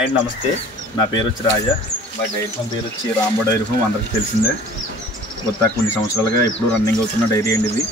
And నమస్తే, నా పేరు వచ్చి రాజా. మా డైరీ ఫామ్ పేరు వచ్చి రాంబో డైరీ ఫామ్, అందరికీ తెలిసిందే. కొత్త కొన్ని సంవత్సరాలుగా ఇప్పుడు రన్నింగ్ అవుతున్న డైరీ అండి ఇది.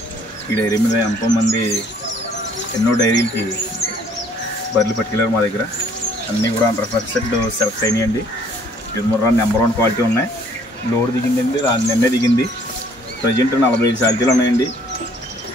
ఈ డైరీ మీద ఎంతోమంది ఎన్నో డైరీలకి బర్రెలు పట్టుకెళ్ళారు. మా దగ్గర అన్నీ కూడా 100% సెలెక్ట్ అయినాయండి. ఇరుముర్రా నెంబర్ 1 క్వాలిటీ ఉన్నాయి. లోడ్ దిగిందండి, నిన్నే దిగింది. ప్రజెంట్ 45 శాలరీలు ఉన్నాయండి.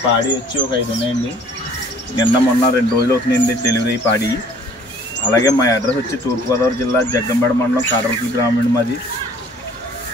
పాడి వచ్చి ఒక 5 ఉన్నాయండి. నిన్న మొన్న 2 రోజులు అవుతున్నాయండి డెలివరీ పాడి. అలాగే మా అడ్రస్ వచ్చి తూర్పుగోదావరి జిల్లా జగ్గంపేట మండలం కాటరపల్లి గ్రామం మాది.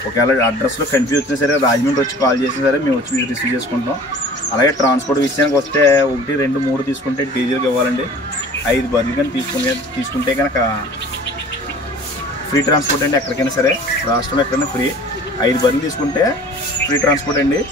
ఒకవేళ అడ్రస్లో కన్ఫ్యూజ్ వచ్చినా సరే రాజమండ్రి వచ్చి కాల్ చేసినా సరే మేము వచ్చి రిసీవ్ చేసుకుంటాం. అలాగే ట్రాన్స్పోర్ట్ విషయానికి వస్తే 1, 2, 3 తీసుకుంటే డీజిల్కి ఇవ్వాలండి. 5 బర్రెలు కానీ తీసుకుంటే కనుక ఫ్రీ ట్రాన్స్పోర్ట్ అండి. ఎక్కడికైనా సరే రాష్ట్రంలో ఎక్కడైనా ఫ్రీ. 5 బర్రెలు తీసుకుంటే ఫ్రీ ట్రాన్స్పోర్ట్ అండి.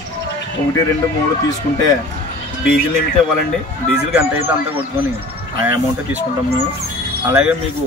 1, 2, 3 తీసుకుంటే డీజిల్ నిమితే ఇవ్వాలండి. డీజిల్కి ఎంత అయితే అంతా కొట్టుకొని ఆ అమౌంటే తీసుకుంటాం మేము. అలాగే మీకు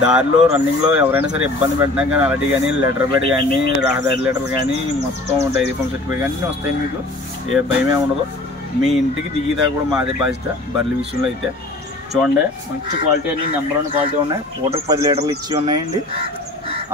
దారిలో రన్నింగ్లో ఎవరైనా సరే ఇబ్బంది పెట్టినా కానీ అలాంటి కానీ లెటర్ బెడ్ కానీ రహదారి లెటర్లు కానీ మొత్తం డైరీ ఫామ్ సర్టిఫికేట్ కానీ వస్తాయి. మీకు ఏ భయమే ఉండదు. మీ ఇంటికి దిగిదా కూడా మాదే బాధ్యత. బర్రెల విషయంలో అయితే చూడండి, మంచి క్వాలిటీ అన్ని నెంబర్ 1 క్వాలిటీ ఉన్నాయి. పూటకు 10 లీటర్లు ఇచ్చి ఉన్నాయండి,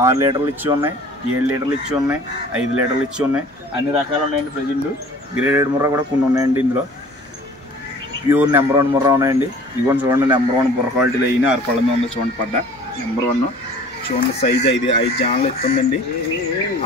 6 లీటర్లు ఇచ్చి ఉన్నాయి, 7 లీటర్లు ఇచ్చి ఉన్నాయి, 5 లీటర్లు ఇచ్చి ఉన్నాయి. అన్ని రకాలు ఉన్నాయండి. ప్రజెంట్ గ్రేడెడ్ ముర్రా కూడా కొన్ని ఉన్నాయండి. ఇందులో ప్యూర్ నెంబర్ 1 ముర్రా ఉన్నాయండి. ఇవన్నీ చూడండి, నెంబర్ 1 బుర్ర క్వాలిటీలో అయినా 6 పళ్ళ మీద ఉంది. చూడండి పడ్డ నెంబర్ 1 చూడండి. సైజ్ 5 జాన్లు ఎత్తుందండి.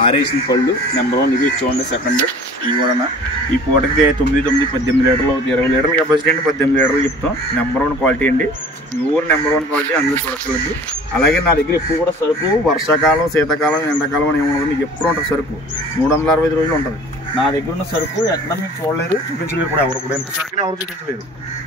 6 వేసిన పళ్ళు నెంబర్ 1. ఇది చూడండి సెకండ్. ఇవి కూడా ఈ పూటకి 9, 18 లీటర్లు అవుతుంది. 20 లీటర్ల కెపాసిటీ అండి, 18 లీటర్లు చెప్తాం. నెంబర్ 1 క్వాలిటీ అండి, ప్యూర్ నెంబర్ 1 క్వాలిటీ. అందులో చూడక్కర్లేదు. అలాగే నా దగ్గర ఎప్పుడు కూడా సరుకు వర్షాకాలం, శీతాకాలం, ఎండాకాలం అని ఏముండదు. మీకు ఎప్పుడు ఉంటుంది సరుకు. 365 రోజులు ఉంటుంది. నా దగ్గర ఉన్న సరుకు ఎక్కడ మీకు చూడలేరు, చూపించలేరు కూడా. ఎవరు కూడా ఎంత సరుకుని ఎవరు చూపించలేరు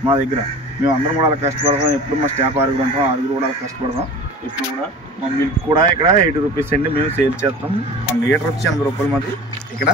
మా దగ్గర. మేము అందరం కూడా అలా కష్టపడతాం. ఎప్పుడు మా స్టాఫ్ 6 ఉంటాం, 6 కూడా అలా కష్టపడతాం. ఇప్పుడు కూడా మా మిల్క్ కూడా ఇక్కడ 80 రూపీస్ అండి మేము సేల్ చేస్తాం. 1 లీటర్ వచ్చి 80 రూపాయలు మాది. ఇక్కడ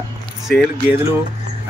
సేల్ గేదెలు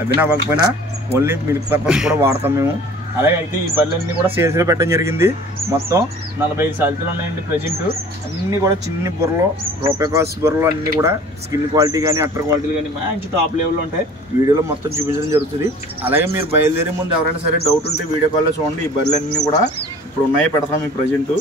అవినా అవ్వకపోయినా ఓన్లీ మిల్క్ పర్పస్ కూడా వాడతాం మేము. అలాగే అయితే ఈ బర్రెలన్నీ కూడా సేల్స్లో పెట్టడం జరిగింది. మొత్తం 45 శాలరీలు ఉన్నాయండి ప్రజెంట్. అన్నీ కూడా చిన్ని బుర్రలు, రూపాయి కాస్ట్ బుర్రలు అన్నీ కూడా స్కిన్ క్వాలిటీ కానీ అట్టర్ క్వాలిటీలు కానీ మంచి టాప్ లెవెల్లో ఉంటాయి. వీడియోలో మొత్తం చూపించడం జరుగుతుంది. అలాగే మీరు బయలుదేరే ముందు ఎవరైనా సరే డౌట్ ఉంటే వీడియో కాల్లో చూడండి. ఈ బర్రెలన్నీ కూడా ఇప్పుడు ఉన్నాయి పెడతాం మీకు ప్రజెంట్.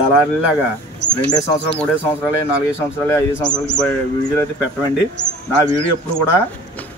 దళారులాగా 2 సంవత్సరాలు, 3 సంవత్సరాలే, 4 సంవత్సరాలే, 5 సంవత్సరాలకి వీడియోలు అయితే పెట్టమండి. నా వీడియో ఎప్పుడు కూడా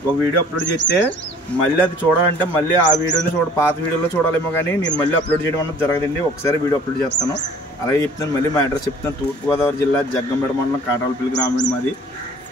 ఒక వీడియో అప్లోడ్ చేస్తే మళ్ళీ అది చూడాలంటే మళ్ళీ ఆ వీడియోని పాత వీడియోలో చూడాలేమో కానీ నేను మళ్ళీ అప్లోడ్ చేయడం అన్నది జరగదండి. ఒకసారి వీడియో అప్లోడ్ చేస్తాను. అలాగే చెప్తాను, మళ్ళీ మా అడ్రస్ చెప్తాను. తూర్పుగోదావరి జిల్లా జగ్గంపేట మండలం కాటరపల్లి గ్రామం మాది.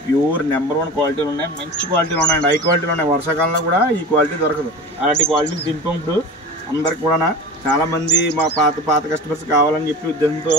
ప్యూర్ నెంబర్ 1 క్వాలిటీలు ఉన్నాయి, మంచి క్వాలిటీలు ఉన్నాయండి, హై క్వాలిటీలు ఉన్నాయి. వర్షాకాలంలో కూడా ఈ క్వాలిటీ దొరకదు. అలాంటి క్వాలిటీ దింపాం ఇప్పుడు అందరికి కూడా. చాలామంది మా పాత కస్టమర్స్ కావాలని చెప్పి ఉద్దేశంతో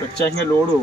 ప్రత్యేకంగా లోడు.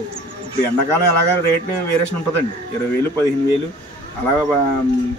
ఇప్పుడు ఎండాకాలం అలాగా రేట్లు వేరియేషన్ ఉంటుందండి. 20,000, 15,000 అలాగా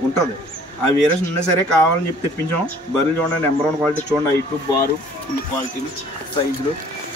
ఉంటుంది. ఆ వేరియేషన్ ఉన్నా సరే కావాలని చెప్పి తెప్పించాం. బర్రెలు చూడండి, నెంబర్ 1 క్వాలిటీ చూడండి. హైట్, బారు, ఫుల్ క్వాలిటీలు, సైజులు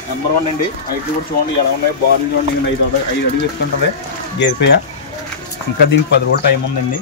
నెంబర్ 1 అండి. హైట్లు కూడా చూడండి ఎలా ఉన్నాయి. బార్లు చూడండి, 5 అడుగులు ఎత్తుంటుంది గేదె. ఇంకా దీనికి 10 రోజులు టైం ఉందండి.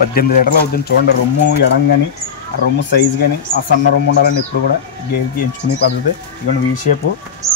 18 లీటర్లు అవుతుంది. చూడండి రొమ్ము ఎడం కానీ ఆ రొమ్ము సైజు కానీ ఆ సన్న రొమ్ము ఉండాలని ఎప్పుడు కూడా గేదెకి ఎంచుకునే పద్ధతి. ఇవన్నీ వీ షేపు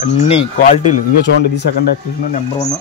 అన్ని క్వాలిటీలు. ఇవే చూడండి. ఇది సెకండ్ యాక్టివేషన్ నెంబర్ 1.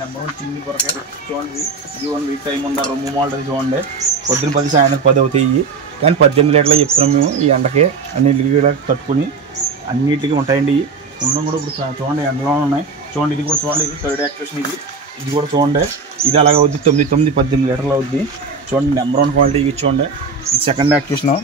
నెంబర్ 1 చిన్ని కొరకే చూడండి. ఇది 1 వీక్ టైం ఉందా. రొమ్ము మోడల్ చూడండి. పొద్దున్న 10, సాయంత్రం 10 అవుతాయి. కానీ 18 లీటర్లు చెప్తున్నాం మేము. ఈ ఎండకే అన్నింటికి కూడా తట్టుకుని అన్నింటికి ఉంటాయండి. ఉండడం కూడా ఇప్పుడు చూడండి ఎండలో ఉన్నాయి. చూడండి ఇది కూడా చూడండి. ఇది థర్డ్ యాక్టివేషన్. ఇది కూడా చూడండి. ఇది అలాగే అవుద్ది. 9, 18 లీటర్లు అవుద్ది. చూడండి నెంబర్ 1 క్వాలిటీ. ఇది చూడండి. ఇది సెకండ్ యాక్టివేషన్.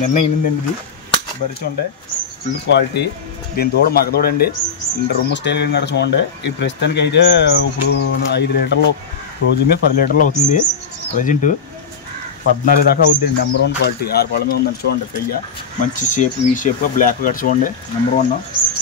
నిన్న ఇనిందండి. ఇది బరి చూడండి, ఫుల్ క్వాలిటీ. దీని తోడు మగతోడండి. రొమ్ము స్టైల్ కూడా చూడండి. ఇది ప్రస్తుతానికి అయితే ఇప్పుడు 5 లీటర్లు రోజు మీద 10 లీటర్లు అవుతుంది. ప్రజెంట్ 14 దాకా అవుద్దండి. Number 1 quality. 6 పళ్ళ మీద ఉందండి. చూడండి పెయ్య మంచి షేప్, ఈ షేప్లో బ్లాక్ కట్ చూడండి. నెంబర్ 1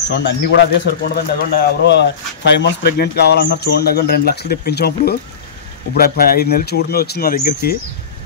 చూడండి. అన్నీ కూడా అదే సరుకు ఉండదండి. అక్కడ ఎవరో 5 months ప్రెగ్నెంట్ కావాలన్నారు. చూడండి అక్కడ 2 లక్షలు తెప్పించాం. ఇప్పుడు 5 నెలలు చూడు మీద వచ్చింది మా దగ్గరికి.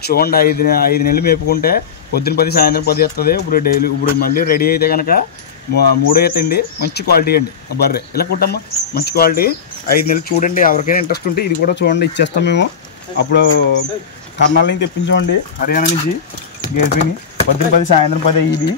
చూడండి 5 నెలలు మేపుకుంటే పొద్దున్న 10, సాయంత్రం 10 వస్తుంది. ఇప్పుడు మళ్ళీ రెడీ అయితే కనుక 3 అవుతుంది. మంచి క్వాలిటీ అండి బర్రె. ఇలా కుట్టమ్మా, మంచి క్వాలిటీ. 5 నెలలు చూడండి. ఎవరికైనా ఇంట్రెస్ట్ ఉంటే ఇది కూడా చూడండి, ఇచ్చేస్తాం మేము. అప్పుడు కర్నాల నుంచి తెప్పించామండి, హర్యానా నుంచి గేదెని. పొద్దున్న 10, సాయంత్రం 10. ఇది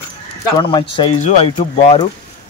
చూడండి మంచి సైజు, హైటు, బారు,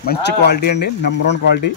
మంచి క్వాలిటీ అండి. Number 1 quality.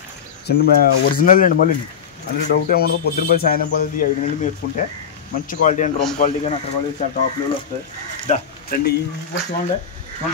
చిన్న ఒరిజినల్ అండి. మళ్ళీ అందులో డౌట్ ఏముండదు. పొద్దున్న 10, సాయంత్రం 10. 5 నెలలు మేపుకుంటే మంచి క్వాలిటీ అండి. రొమ్ము క్వాలిటీ కానీ అక్కడ క్వాలిటీ చాలా టాప్ లెవెల్ వస్తాయి. రండి ఈ చూడండి.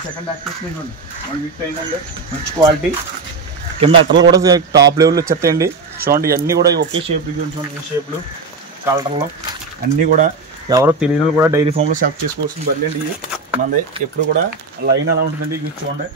సెకండ్ యాక్టివేషన్ చూడండి. 1 వీక్ అయిందండి. మంచి క్వాలిటీ. కింద అట్టలు కూడా టాప్ లెవెల్లో వచ్చేస్తాయండి. చూడండి ఇవన్నీ కూడా ఒకే షేప్లు చూడండి, ఈ షేప్లు కలర్లో అన్నీ కూడా ఎవరో తెలియని వాళ్ళు కూడా డైరీ ఫామ్లో సెలెక్ట్ చేసుకోవాల్సిన బర్రెలండి ఇవి. మనది ఎప్పుడు కూడా లైన్ ఎలా ఉంటుందండి, ఇవి చూడండి.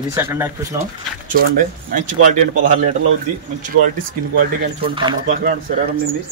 ఇది సెకండ్ యాక్టివేషన్ చూడండి, మంచి క్వాలిటీ అండి, 16 లీటర్లు అవుద్ది. మంచి క్వాలిటీ, స్కిన్ క్వాలిటీ కానీ చూడండి, కమలపాకగా శరీరం ఉంది.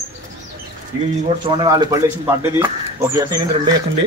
ఇది కూడా చూడండి, 4 పళ్ళు వేసిన పడ్డది. ఒక ఎత్తండి, 2 ఎత్తండి.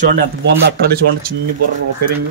చూడండి ఎంత బాగుంది అట్టది. చూడండి చిన్ని బుర్ర ఒకరింగ్,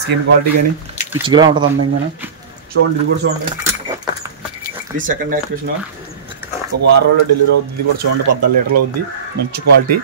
స్కిన్ క్వాలిటీ కానీ పిచ్చిగా ఉంటుంది అందంగా. చూడండి ఇది కూడా చూడండి, ఇది సెకండ్ యాక్టివేషన్. ఒక వారం రోజుల్లో డెలివరీ అవుతుంది. ఇది కూడా చూడండి 14 లీటర్లు అవుద్ది. మంచి క్వాలిటీ,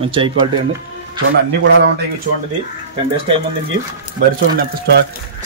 మంచి హై క్వాలిటీ అండి. చూడండి అన్నీ కూడా అలా ఉంటాయి. చూడండి ఇది 10 days టైం ఉంది దీనికి. మరి చూడండి ఎంత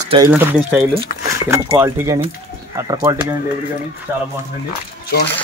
స్టైల్ ఉంటుంది దీని స్టైల్, ఎంత క్వాలిటీ కానీ అట్టర్ క్వాలిటీ కానీ లేబుల్ కానీ చాలా బాగుంటుందండి. చూడండి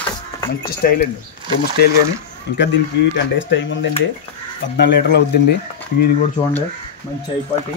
మంచి స్టైల్ అండి, రొమ్మ స్టైల్ కానీ. ఇంకా దీనికి 10 days టైం ఉందండి, 14 లీటర్లు అవుద్దండి. ఇది కూడా చూడండి మంచి హై క్వాలిటీ.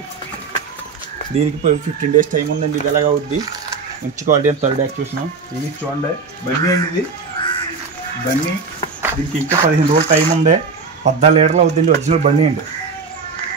దీనికి 15 days టైం ఉందండి. ఇది ఎలాగ అవుద్ది, మంచి క్వాలిటీ అండి. Third activation. ఇది చూడండి బన్నీ అండి, ఇది బన్నీ. దీనికి ఇంకా 15 రోజులు టైం ఉంది, 14 లీటర్లు అవుద్దండి. ఒరిజినల్ బన్నీ అండి.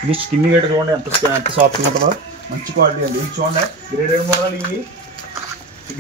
ఇది స్కిన్ గట్ట చూడండి ఎంత సాఫ్ట్గా ఉంటుందో, మంచి క్వాలిటీ అండి. ఇది చూడండి గ్రేడెడ్ మొరాలు, ఇవి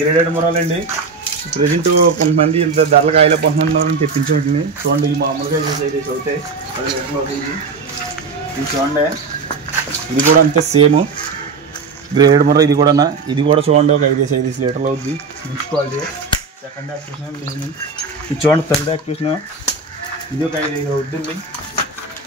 గ్రేడెడ్ మొరాలు అండి. ప్రజెంట్ కొంతమంది ఇంత ధరలు కాయలు కొంతమంది తెప్పించి ఉంటుంది. చూడండి ఇది మామూలుగా ఇది అవుతాయి 10 లీటర్లు అవుతుంది. ఇది చూడండి ఇది కూడా అంతే సేమ్ గ్రేడెడ్ మొర. ఇది కూడా చూడండి ఒక 5 లీటర్లు అవుద్ది. మంచి క్వాలిటీ. Second activation. ఇది చూడండి థర్డ్ యాక్టివేషన్. ఇది ఒక 5 అవుద్దండి.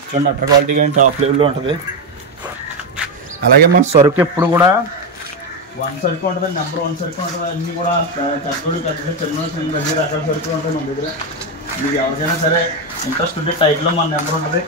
చూడండి అట్టర్ క్వాలిటీ కానీ టాప్ లెవెల్లో ఉంటుంది. అలాగే మన సరుకు ఎప్పుడు కూడా 1 సరుకు ఉంటుంది, నెంబర్ 1 సరుకు ఉంటుంది. అన్నీ కూడా పెద్దోళ్ళు చిన్న అన్ని రకాల సరుకులు ఉంటాయి మన దగ్గర. మీకు ఎవరికైనా సరే ఇంట్రెస్ట్ ఉంటే టైట్లో మన నెంబర్ ఉంటుంది.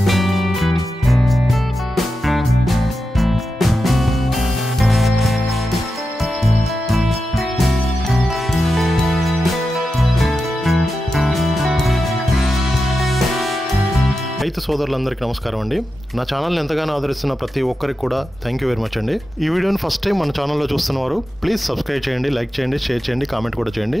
రైతు సోదరులందరికీ నమస్కారం అండి. నా ఛానల్ని ఎంతగానో ఆదరిస్తున్న ప్రతి ఒక్కరికి కూడా థ్యాంక్ యూ వెరీ మచ్ అండి. ఈ వీడియోని ఫస్ట్ టైం మన ఛానల్లో చూస్తున్నవారు ప్లీజ్ సబ్స్క్రైబ్ చేయండి, లైక్ చేయండి, షేర్ చేయండి, కామెంట్ కూడా చేయండి.